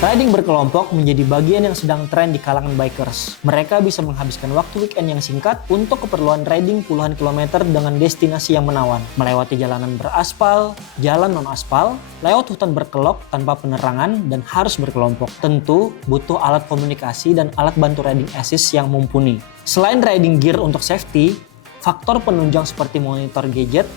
Riding berkelompok menjadi bagian yang sedang tren di kalangan bikers. Mereka bisa menghabiskan waktu weekend yang singkat untuk keperluan riding puluhan kilometer dengan destinasi yang menawan. Melewati jalanan beraspal, jalan non-aspal, lewat hutan berkelok tanpa penerangan dan harus berkelompok. Tentu butuh alat komunikasi dan alat bantu riding assist yang mumpuni. Selain riding gear untuk safety, faktor penunjang seperti monitor gadget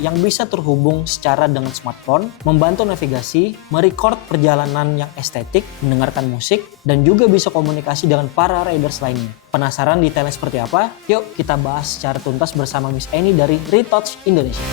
yang bisa terhubung secara dengan smartphone, membantu navigasi, merecord perjalanan yang estetik, mendengarkan musik, dan juga bisa komunikasi dengan para riders lainnya. Penasaran detailnya seperti apa? Yuk kita bahas secara tuntas bersama Miss Eni dari Retouch Indonesia.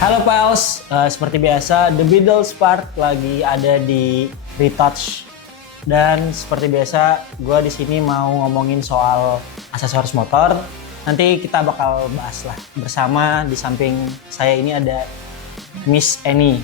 Halo pals, seperti biasa The Beatles Part lagi ada di Retouch. Dan seperti biasa, gue di sini mau ngomongin soal aksesoris motor. Nanti kita bakal bahas lah bersama. Di samping saya ini ada Miss Eni,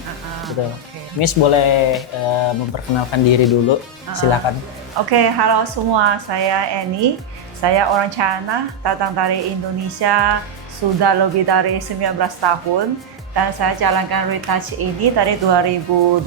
gitu. Okay. Miss boleh memperkenalkan diri dulu, silakan. Oke, halo semua, saya Eni. Saya orang China, datang dari Indonesia sudah lebih dari 19 tahun. Dan saya jalankan Retouch ini dari 2022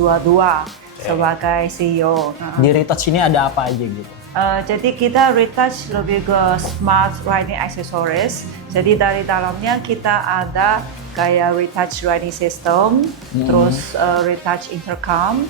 sebagai CEO. Di Retouch ini ada apa aja gitu? Jadi kita Retouch lebih ke smart riding accessories. Jadi dari dalamnya kita ada kayak Retouch riding system, terus Retouch intercom,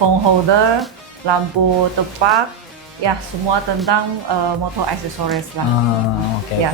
phone holder, lampu tepak, ya semua tentang motor accessories lah. Oke.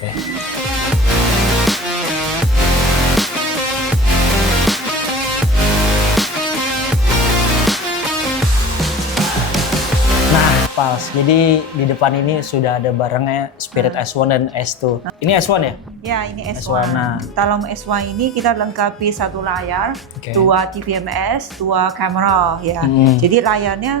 Pals. Jadi di depan ini sudah ada barangnya Spirit S1 dan S2. Ini S1 ya? Ya, ini S1. S1. Nah. Dalam S1 ini kita lengkapi satu layar, 2 TPMS, 2 kamera ya. Jadi layarnya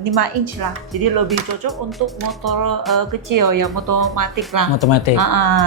5 inch lah. Jadi lebih cocok untuk motor kecil ya, motor matic lah. Otomatis.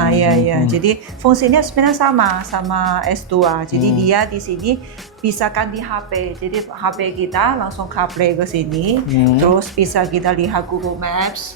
Iya. Jadi fungsinya sebenarnya sama S2. Jadi dia di sini bisakan di HP. Jadi HP kita langsung CarPlay ke sini. Terus bisa kita lihat Google Maps.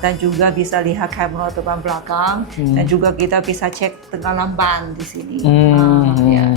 Dan juga bisa lihat kamera depan belakang. Dan juga kita bisa cek tenggelam ban di sini.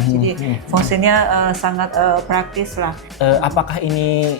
Jadi fungsinya sangat praktis lah. Apakah ini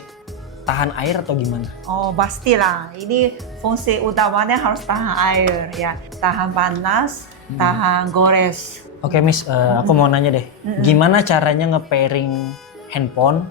tahan air atau gimana? Oh, pastilah. Ini fungsi utamanya harus tahan air ya. Tahan panas, tahan gores. Oke, Miss, aku mau nanya deh. Gimana caranya nge-pairing handphone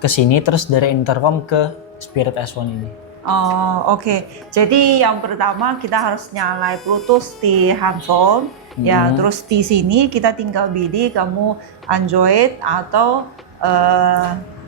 ke sini terus dari intercom ke Spirit S1 ini? Oh, oke. Jadi yang pertama kita harus nyalain Bluetooth di handphone. Ya, terus di sini kita tinggal pilih kamu Android atau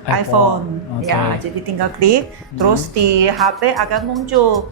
iPhone. Ya, jadi tinggal klik. Terus di HP akan muncul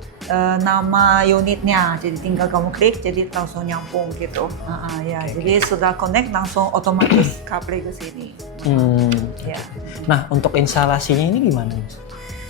nama unitnya. Jadi tinggal kamu klik, jadi langsung nyambung gitu. Jadi sudah connect langsung otomatis CarPlay ke sini. Ya. Nah, untuk instalasinya ini gimana?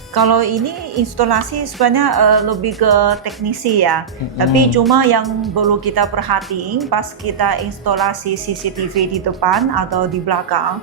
Kalau ini instalasi sebenarnya lebih ke teknisi ya. Tapi cuma yang perlu kita perhatiin pas kita instalasi CCTV di depan atau di belakang.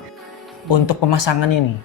Untuk pemasangan ini,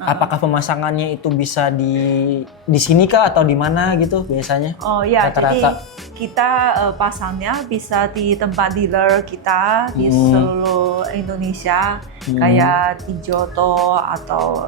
apakah pemasangannya itu bisa di sini kah atau di mana gitu biasanya? Oh ya, rata-rata. jadi kita pasangnya bisa di tempat dealer kita di seluruh Indonesia, kayak di Johto atau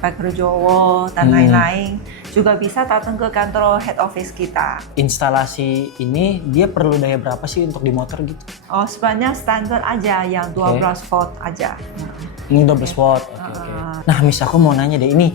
Factory Jowo dan lain-lain. Juga bisa datang ke kantor head office kita. Instalasi ini dia perlu daya berapa sih untuk di motor gitu? Oh, sebenarnya standar aja yang 12 volt aja. Ini 12 watt. Oke. Nah, Miss, aku mau nanya deh ini.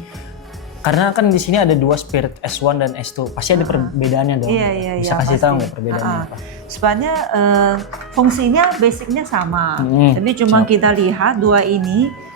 Karena kan di sini ada 2 Spirit S1 dan S2. Pasti ada perbedaannya dong. Iya, bisa kasih tahu nggak perbedaannya apa? Sebenarnya fungsinya basicnya sama. Tapi cuma kita lihat dua ini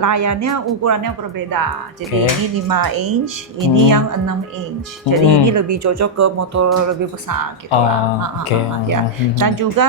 layarnya ukurannya berbeda. Jadi ini 5 inch, ini yang 6 inch. Jadi ini lebih cocok ke motor lebih besar gitu lah. Ya. Dan juga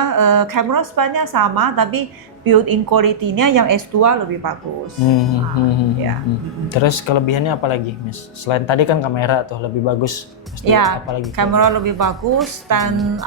kamera sebenarnya sama, tapi built-in quality-nya yang S2 lebih bagus. Ya. Terus kelebihannya apa lagi, Miss? Selain tadi kan kamera tuh lebih bagus. Ya, kamera lebih bagus dan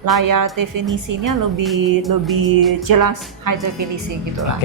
layar definisinya lebih jelas, high definition gitu lah.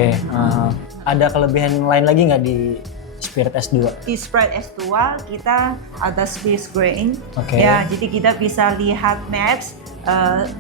Ada kelebihan lain lagi nggak di Spirit S2? Di Spirit S2 kita ada split screen. Ya, jadi kita bisa lihat maps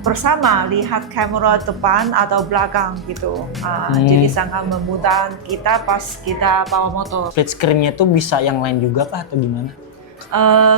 bersama lihat kamera depan atau belakang gitu. Jadi sangat memudahkan kita pas kita bawa motor. Split screen-nya tuh bisa yang lain juga kah atau gimana?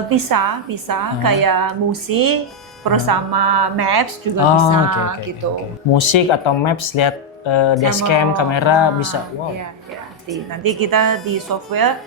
Bisa kayak musik bersama maps juga bisa gitu. Musik atau maps lihat dashcam, kamera bisa. Wow. Ya. Nanti kita di software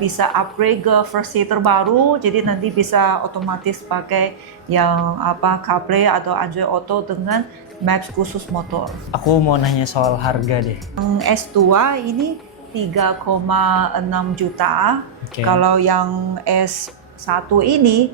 bisa upgrade ke versi terbaru, jadi nanti bisa otomatis pakai yang CarPlay atau Android Auto dengan maps khusus motor. Aku mau nanya soal harga deh. Yang S2 ini 3,6 juta. Kalau yang S1 ini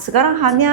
sekarang hanya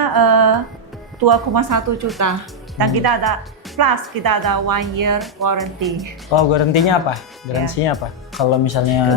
2,1 juta. Dan kita ada plus, kita ada 1 year warranty. Oh, garansinya apa? Garansinya apa? Kalau misalnya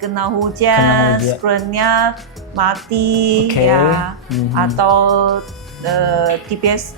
kena hujan, screen-nya mati atau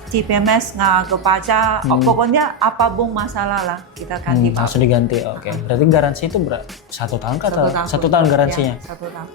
TPMS nggak kebaca, pokoknya apapun masalah lah kita ganti. Harus diganti. Berarti garansi itu 1 tahun atau 1 tahun garansinya? Ya, 1 tahun.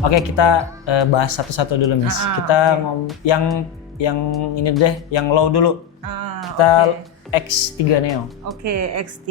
Oke, kita bahas satu-satu dulu, Miss. Kita yang ini deh, yang low dulu. Kita X3 Neo. X3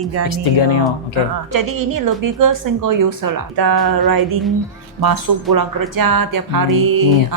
Neo. Jadi ini lebih ke single user lah. Kita riding masuk pulang kerja tiap hari.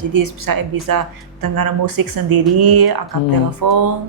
Jadi bisa dengar musik sendiri, angkat telepon.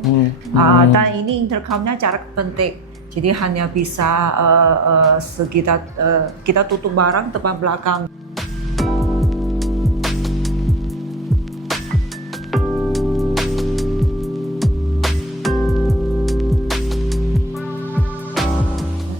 Dan ini intercomnya jarak penting. Jadi hanya bisa sekitar kita tutup barang depan belakang.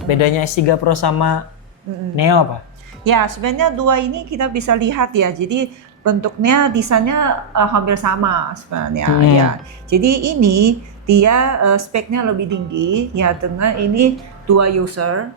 Bedanya S3 Pro sama Neo apa? Ya, sebenarnya dua ini kita bisa lihat ya. Jadi bentuknya, desainnya hampir sama sebenarnya. Ya. Jadi ini dia speknya lebih tinggi. Ya, dengan ini dua user.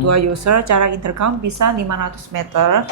Dua user, jarak intercom bisa 500 meter.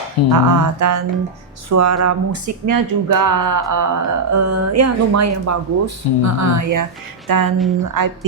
Dan suara musiknya juga ya lumayan bagus. Ya. Dan IP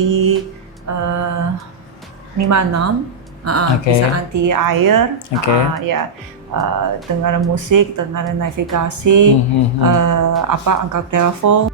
56 bisa anti air, ya dengar musik, dengar navigasi, angkat telepon.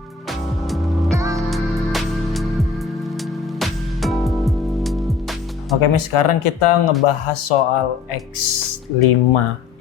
Oke, Miss, sekarang kita ngebahas soal X5.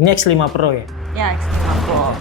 Ini X5 Pro ya? Ya, X5 Pro.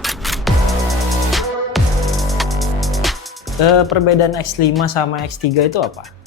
Perbedaan X5 sama X3 itu apa?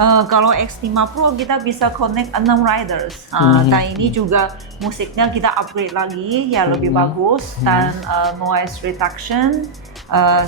Kalau X5 Pro kita bisa connect 6 riders. Dan ini juga musiknya kita upgrade lagi, ya lebih bagus. Dan noise reduction,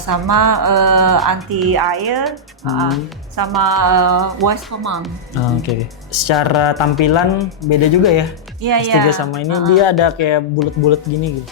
sama anti air, sama voice command. Secara tampilan beda juga ya? Iya. S3 sama ini dia ada kayak bulat-bulat gini gitu.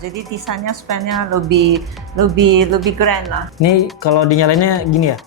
Jadi desainnya sebenarnya lebih keren lah. Ini kalau dinyalainnya gini ya?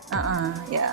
Ya.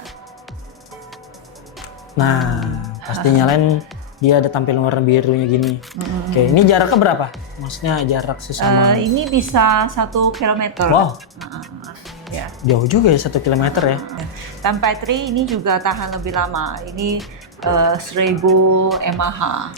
Nah, pas dinyalain dia ada tampilan warna birunya gini. Oke, ini jaraknya berapa? Maksudnya jarak sesama? Ini bisa 1 kilometer. Wow. Ya. Jauh juga ya 1 kilometer ya. Dan baterai ini juga tahan lebih lama. Ini 1000 mAh.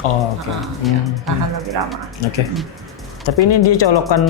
Tahan lebih lama. Tapi ini dia colokan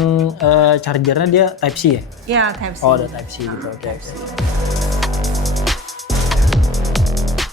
chargernya dia Type C ya? Ya, Type C. Oh, ada Type C gitu.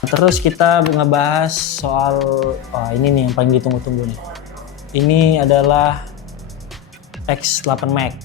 Terus kita ngebahas soal ini nih yang paling ditunggu-tunggu nih. Ini adalah X8 Max.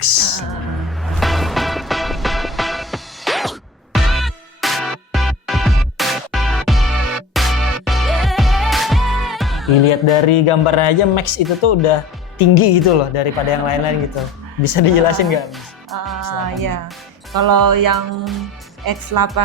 Dilihat dari gambarnya aja Max itu tuh udah tinggi gitu loh daripada yang lain-lain gitu. Bisa dijelasin nggak? Ya, kalau yang X8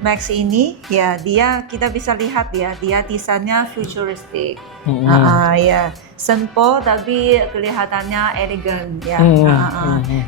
Max ini ya kita bisa lihat ya, dia desainnya futuristik. Ya, simple tapi kelihatannya elegan ya.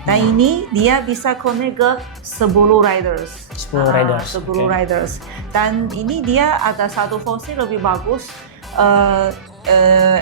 Nah, ini dia bisa connect ke 10 riders. 10 riders. 10 riders. Dan ini dia ada satu fungsi lebih bagus.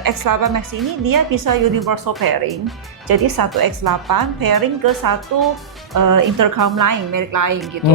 X8 Max ini dia bisa universal pairing. Jadi satu X8 pairing ke satu intercom lain, merek lain gitu.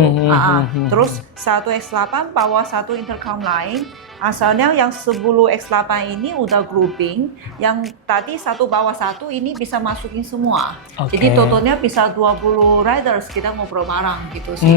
Terus satu X8 bawa satu intercom lain. Asalnya yang 10 X8 ini udah grouping, yang tadi satu bawah satu ini bisa masukin semua. Jadi totalnya bisa 20 riders kita ngobrol bareng gitu sih.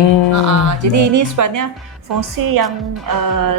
Jadi ini sebenarnya fungsi yang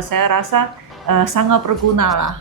saya rasa sangat berguna lah.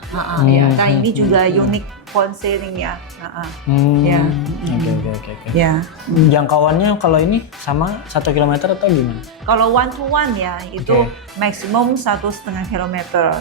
Ya. Dan ini juga unik point sharing-nya. Ya. Oke. Ya. Jangkauannya kalau ini sama 1 km atau gimana? Kalau one to one ya itu maksimum 1,5 km.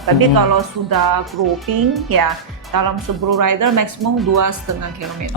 Tapi kalau sudah grouping ya dalam 10 rider maksimum 2,5 km.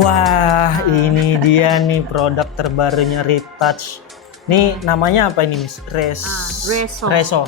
Wah, ini dia nih produk terbarunya Retouch. Nih namanya apa ini, Miss? Reso.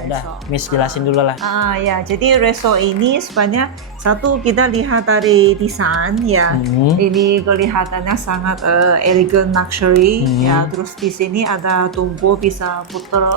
Udah, Miss jelasin dulu lah. Ya, jadi Reso ini sebenarnya satu kita lihat dari desain ya. Ini kelihatannya sangat elegant luxury ya. Terus di sini ada tumpu bisa putar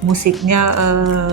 musiknya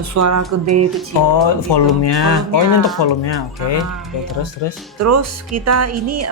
suara gede kecil. Oh, gitu. volumenya. Oh, ini untuk volumenya. Oke. Terus. Terus kita ini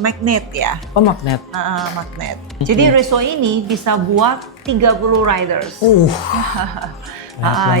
magnet ya. Oh, magnet. Magnet. Jadi Reso ini bisa buat 30 riders.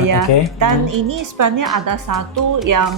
Ya. Dan ini sebenarnya ada satu yang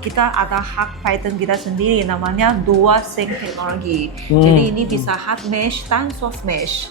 kita ada hard pattern kita sendiri namanya dual sync teknologi. Jadi ini bisa hard mesh dan soft mesh.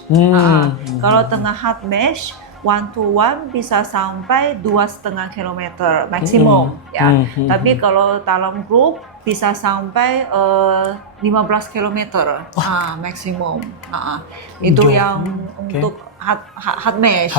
Kalau tengah hard mesh one to one bisa sampai 2,5 km maksimum ya. Tapi kalau dalam grup bisa sampai 15 km maksimum. Itu yang untuk hard mesh.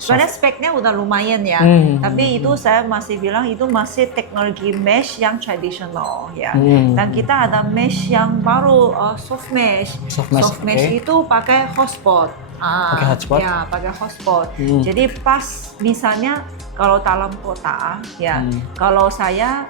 Sebenarnya speknya udah lumayan ya. Tapi itu saya masih bilang itu masih teknologi mesh yang tradisional ya. Dan kita ada mesh yang baru soft mesh. Soft mesh itu pakai hotspot. Pakai hotspot? Ya, pakai hotspot. Jadi pas misalnya kalau dalam kota ya, kalau saya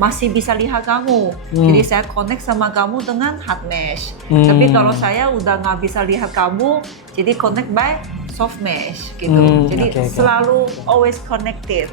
masih bisa lihat kamu, jadi saya connect sama kamu dengan hard mesh. Tapi kalau saya udah nggak bisa lihat kamu, jadi connect by soft mesh gitu. Jadi selalu always connected.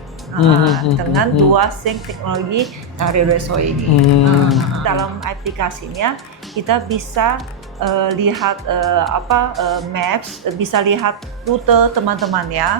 Dengan dua sync teknologi dari Reso ini. Dalam aplikasinya kita bisa lihat maps, bisa lihat rute teman-teman ya.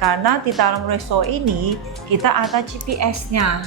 Karena di dalam Reso ini kita ada GPS-nya.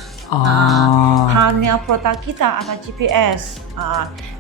Hanya produk kita ada GPS.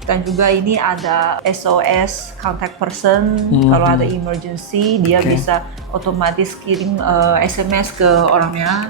Dan juga ini ada SOS contact person. Kalau ada emergency dia bisa otomatis kirim SMS ke orangnya.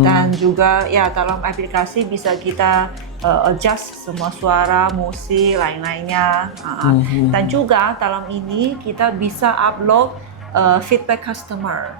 Dan juga ya dalam aplikasi bisa kita adjust semua suara, musik, lain-lainnya. Dan juga dalam ini kita bisa upload feedback customer.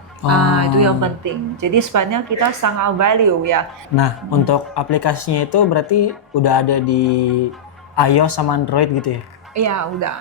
Itu yang penting. Jadi sebenarnya kita sangat value ya. Nah, untuk aplikasinya itu berarti udah ada di iOS sama Android gitu ya? Iya, udah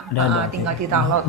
tinggal di download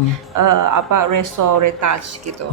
Reso Retouch gitu.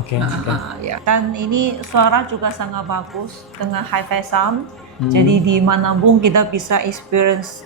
Ya. Dan ini suara juga sangat bagus dengan hi-fi sound. Jadi di manapun kita bisa experience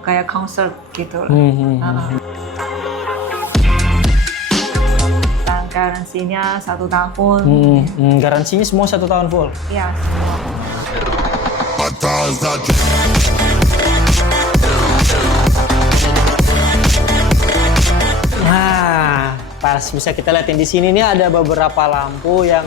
kayak concert gitu. Dan garansinya 1 tahun. Garansinya semua 1 tahun full? Iya, semua. Nah, pas bisa kita lihatin di sini nih ada beberapa lampu yang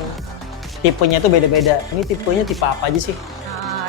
tipenya tuh beda-beda. Ini tipenya tipe apa aja sih?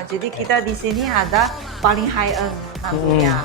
Jadi kita di sini ada paling high end lampunya.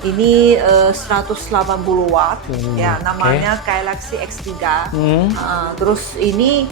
Ini 180 watt, ya namanya Galaxy X3. Terus ini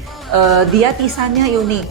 dia desainnya unik.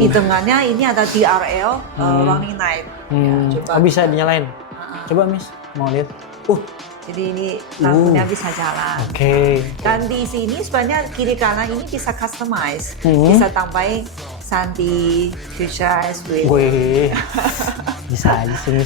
Di tengahnya ini ada DRL running night. Coba. Bisa dinyalain? Coba Miss, mau lihat. Jadi ini lampunya bisa jalan. Dan di sini sebenarnya kiri kanan ini bisa customize, bisa tambahin Santi, Future Spirit. Bisa aja sini.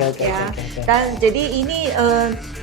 Oke. Dan jadi ini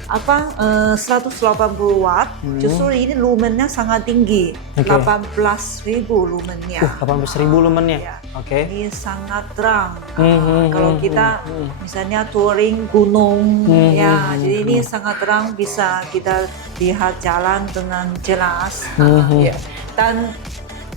180 watt. Justru ini lumennya sangat tinggi, 18.000 lumennya. 18.000 lumennya. Ya. Oke. Ini sangat terang. Kalau kita misalnya touring gunung, ya, jadi ini sangat terang, bisa kita lihat jalan dengan jelas. Ya. Dan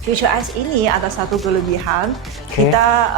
Future Eyes ini ada satu kelebihan, kita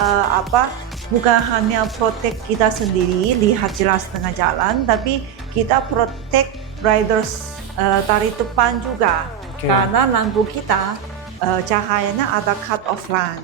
bukan hanya protect kita sendiri, lihat jelas tengah jalan, tapi kita protect riders dari depan juga, karena lampu kita cahayanya ada cut off line,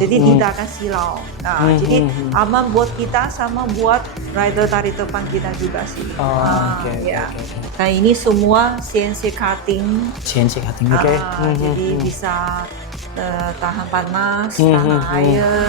jadi tidak akan silau. Jadi aman buat kita sama buat rider dari depan kita juga sih. Nah ini semua CNC cutting. CNC cutting, jadi bisa tahan panas, tahan air.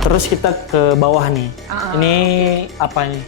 Terus kita ke bawah nih. Ini apa nih?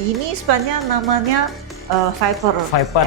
Ini sebenarnya namanya Viper. Viper.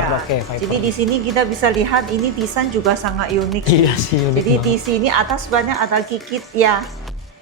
Jadi di sini kita bisa lihat ini desain juga sangat unik. Iya sih, unik. Jadi di sini atas sebenarnya ada gigit ya.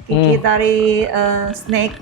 Gigit dari snake.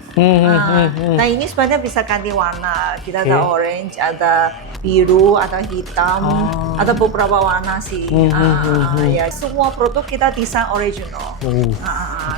Nah ini sebenarnya bisa ganti warna. Kita ada orange, ada biru, ada hitam, ada beberapa warna sih. Ya, semua produk kita desain original.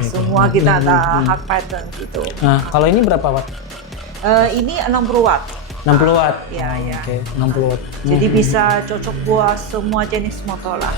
Semua kita ada hard pattern gitu. Kalau ini berapa watt? Ini 60 watt. 60 watt. Ya. 60 watt. Jadi bisa cocok buat semua jenis motor lah.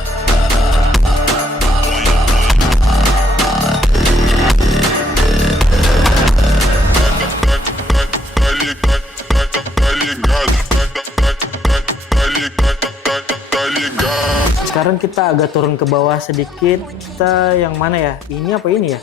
Sekarang kita agak turun ke bawah sedikit. Kita yang mana ya? Ini apa ini ya?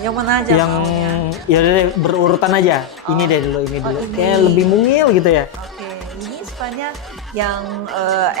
Yang mana aja? Yang ya deh, berurutan aja. Ini deh dulu, ini dulu. Kayak lebih mungil gitu ya. Ini sebenarnya yang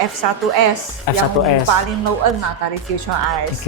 F1S, yang paling low end dari Future Eyes.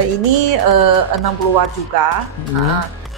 Ini 60 watt juga.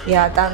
Ya, dan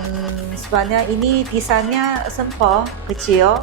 sebenarnya ini desainnya simple, kecil.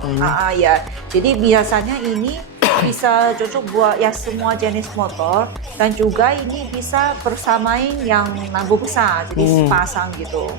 Ya. Jadi biasanya ini bisa cocok buat ya semua jenis motor, dan juga ini bisa bersamain yang lampu besar, jadi sepasang gitu.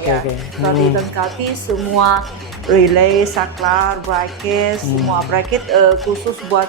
Kita dilengkapi semua relay, saklar, bracket, semua bracket khusus buat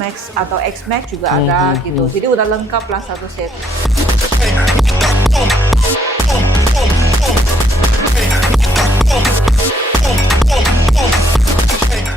Max atau X Max juga ada gitu. Jadi udah lengkap lah satu set.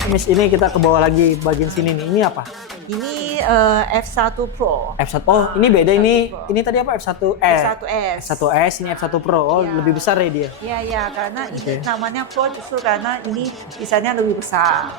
Miss, ini kita ke bawah lagi bagian sini nih. Ini apa? Ini F1 Pro. F1. Oh, ini beda ini. Ini tadi apa? F1S. F1S. F1S, ini F1 Pro. Oh, lebih besar ya dia. Iya, karena ini namanya Pro justru karena ini desainnya lebih besar.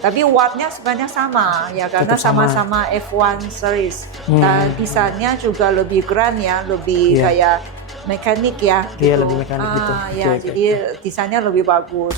Tapi wattnya sebenarnya sama ya, karena sama-sama F1 series. Dan desainnya juga lebih grand ya, lebih kayak mekanik ya. Iya, lebih mekanik gitu. Jadi desainnya lebih bagus.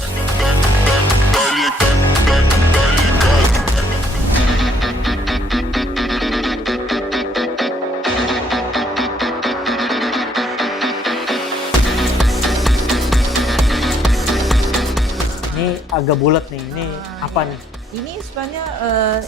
Ini agak bulat nih. Ini apa nih? Ini sebenarnya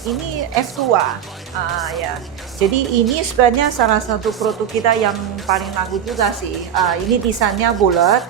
ini F2. Ya. Jadi ini sebenarnya salah satu produk kita yang paling laku juga sih. Ini desainnya bulat,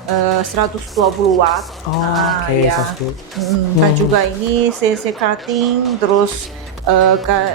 120 watt. Ya. Dan juga ini CNC cutting, terus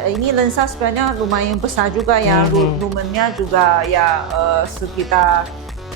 ini lensa sebenarnya lumayan besar juga ya. Lumennya juga ya sekitar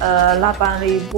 8.000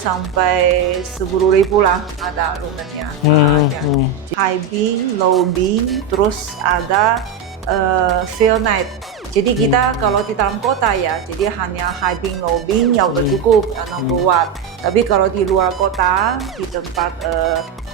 sampai 10.000 lah ada lumennya. High beam, low beam, terus ada field night. Jadi kita kalau di dalam kota ya, jadi hanya high beam, low beam ya udah cukup 60 watt. Tapi kalau di luar kota, di tempat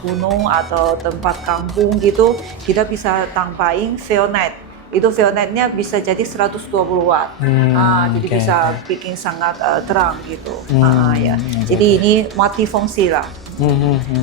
gunung atau tempat kampung gitu, kita bisa tambahin field night. Itu field night-nya bisa jadi 120 watt. Jadi bisa bikin sangat terang gitu. Ya. Jadi ini multifungsi lah.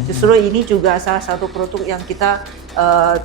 Justru ini juga salah satu produk yang kita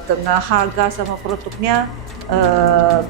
dengan harga sama produknya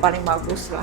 paling bagus lah.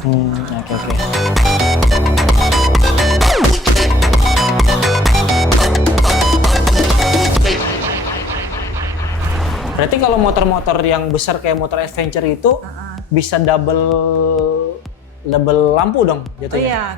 Berarti kalau motor-motor yang besar kayak motor adventure itu bisa double lampu dong Oh jatuhnya? iya,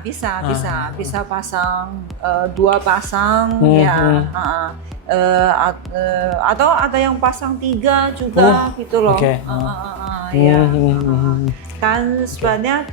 bisa pasang 2 pasang ya. Atau ada yang pasang 3 juga gitu loh. Oke. Ya. Kan sebenarnya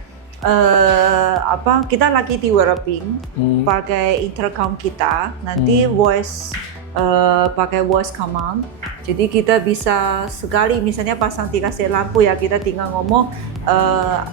kita lagi developing pakai intercom kita, nanti pakai voice command. Jadi kita bisa sekali misalnya pasang 3 set lampu ya, kita tinggal ngomong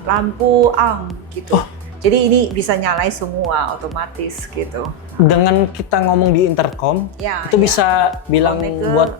lampu on gitu. Jadi ini bisa nyalain semua otomatis gitu. Dengan kita ngomong di intercom, itu bisa bilang buat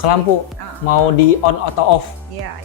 ke lampu mau di on atau off. Ya.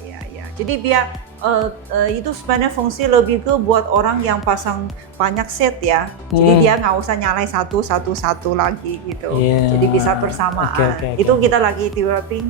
Jadi biar itu sebenarnya fungsi lebih ke buat orang yang pasang banyak set ya. Jadi dia nggak usah nyalain satu lagi gitu. Jadi bisa bersamaan. Okay. Itu kita lagi developing.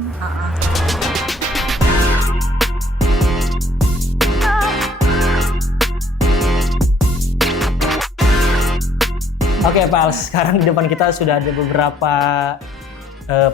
Oke, Pak Als, sekarang di depan kita sudah ada beberapa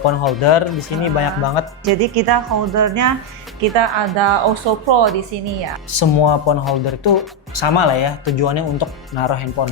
phone holder. Di sini banyak banget. Jadi kita holdernya kita ada Oso Pro di sini ya. Semua phone holder itu sama lah ya, tujuannya untuk naruh handphone.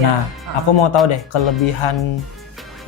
Nah, aku mau tahu deh kelebihan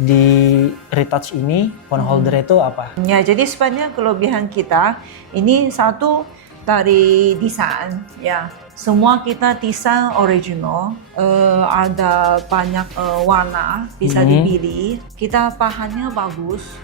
di Retouch ini phone holder itu apa? Ya, jadi sebenarnya kelebihan kita ini satu dari desain ya. Semua kita desain original, ada banyak warna bisa dipilih. Kita bahannya bagus,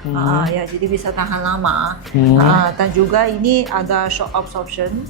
ya jadi bisa tahan lama. Dan juga ini ada shock absorption,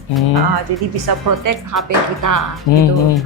jadi bisa protect HP kita. Gitu.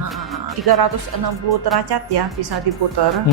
360 derajat ya bisa diputar.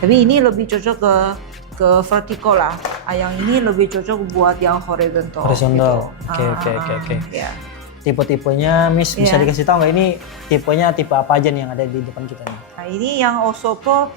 Tapi ini lebih cocok ke vertical lah. Yang ini lebih cocok buat yang horizontal. Horizontal. Gitu. Oke. Ya. Tipe-tipenya, Miss bisa dikasih tahu nggak ini tipenya tipe apa aja nih yang ada di depan kita nih? Nah, ini yang Oso Pro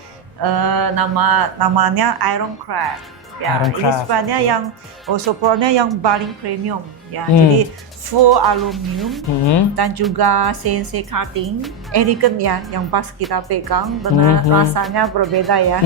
namanya Iron Craft. Ya, Iron ini Craft. sebenarnya yang Oso Pro-nya yang paling premium ya. Jadi full aluminium dan juga CNC cutting, elegant ya, yang pas kita pegang dengan rasanya berbeda ya.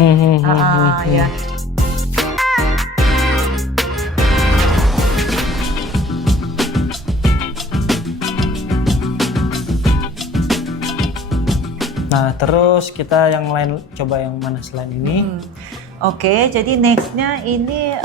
Ya. Nah, terus kita yang lain coba yang mana selain ini? Oke, jadi nextnya ini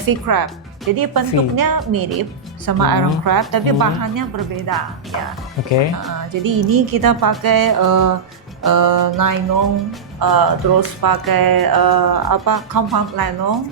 V-Craft. Jadi bentuknya mirip sama Iron Craft, tapi bahannya berbeda ya. Oke. Jadi ini kita pakai nylon, terus pakai compound nylon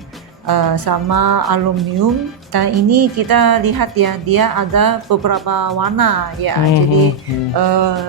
sama aluminium. Dan ini kita lihat ya, dia ada beberapa warna ya. Jadi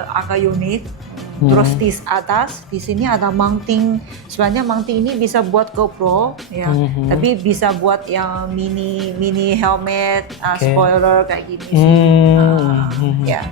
agak unik. Terus di atas, di sini ada mounting. Sebenarnya mounting ini bisa buat GoPro, ya. Tapi bisa buat yang mini helmet, spoiler kayak gini. Ya.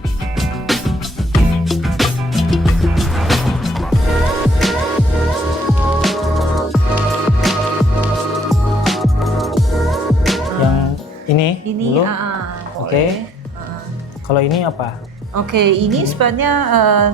Yang ini dulu. Oke. Kalau ini apa? Oke, ini sebenarnya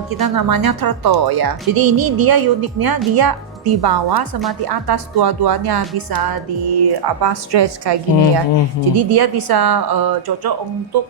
kita namanya turtle ya. Jadi ini dia uniknya, dia di bawah sama di atas dua-duanya bisa di stretch kayak gini ya. Jadi dia bisa cocok untuk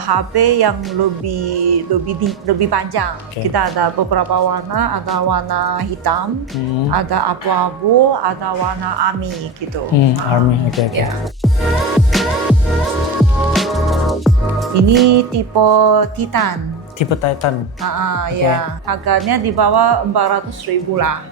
HP yang lebih panjang. Kita ada beberapa warna, ada warna hitam, ada abu-abu, ada warna army gitu. Army, oke. Ya. Ini tipe Titan. Tipe Titan. Ya. Harganya di bawah 400.000 lah.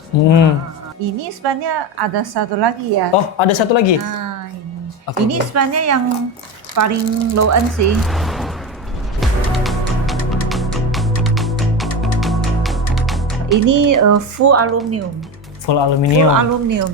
Ini sebenarnya ada satu lagi ya. Oh, ada satu lagi? Ini sebenarnya yang paling low end sih. Ini full aluminium. Full aluminium. Full aluminium.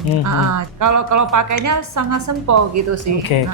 Kalau pakainya sangat simple gitu sih. Oke.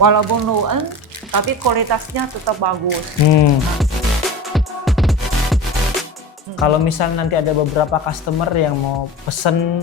Walaupun low end, tapi kualitasnya tetap bagus. Kalau misalnya nanti ada beberapa customer yang mau pesen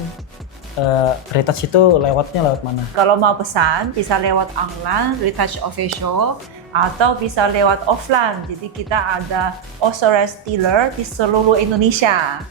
Retouch itu lewat mana? Kalau mau pesan bisa lewat online, Retouch Official, atau bisa lewat offline. Jadi kita ada authorized dealer di seluruh Indonesia.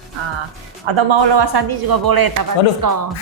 Atau mau lewat Sandi juga boleh, dapat diskon.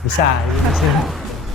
Bisa.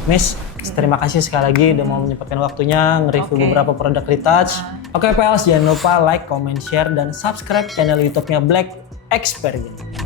Miss, terima kasih sekali lagi udah mau menyempatkan waktunya nge-review beberapa produk Retouch. Oke, Pals, jangan lupa like, comment, share, dan subscribe channel YouTube-nya Black Experience.